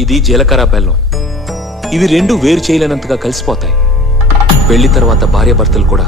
ఇది జీలకర్ర బెల్లం. ఇవి రెండు వేరు చేయలేనంతగా కలిసిపోతాయి. పెళ్లి తర్వాత భార్యాభర్తలు కూడా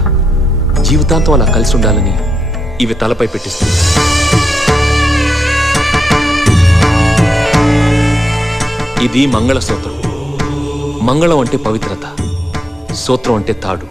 జీవితాంతం అలా కలిసి ఉండాలని ఇవి తలపై పెట్టిస్తుంది. ఇది మంగళసూత్రం. మంగళం అంటే పవిత్రత, సూత్రం అంటే తాడు.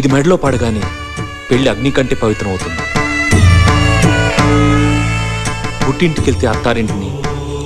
ఇది మెడలో పడగానే పెళ్లి అగ్ని కంటే పవిత్రం అవుతుంది. పుట్టింటికెళ్తే అత్తారింటిని,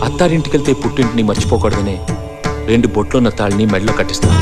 అత్తారింటికెళ్తే పుట్టింటిని మర్చిపోకూడదనే 2 బొట్లున్న తాళ్ళని మెడలో కట్టిస్తారు.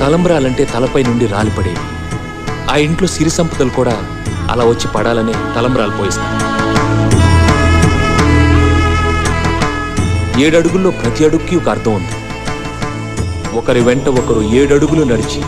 తలంబ్రాలంటే తలపై నుండి రాలిపడేవి. ఆ ఇంట్లో సిరి సంపదలు కూడా అలా వచ్చి పడాలనే తలంబ్రాలు పోయిస్తారు. 7 అడుగుల్లో ప్రతి అడుగుకి ఒక అర్థం ఉంది. ఒకరి వెంట ఒకరు 7 అడుగులు నడిచి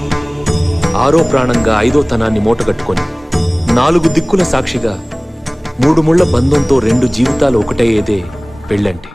6వ ప్రాణంగా 5వ తనాన్ని మూటగట్టుకొని 4 దిక్కుల సాక్షిగా 3 ముళ్ల బంధంతో 2 జీవితాలు ఒకటయ్యేదే పెళ్ళంటే.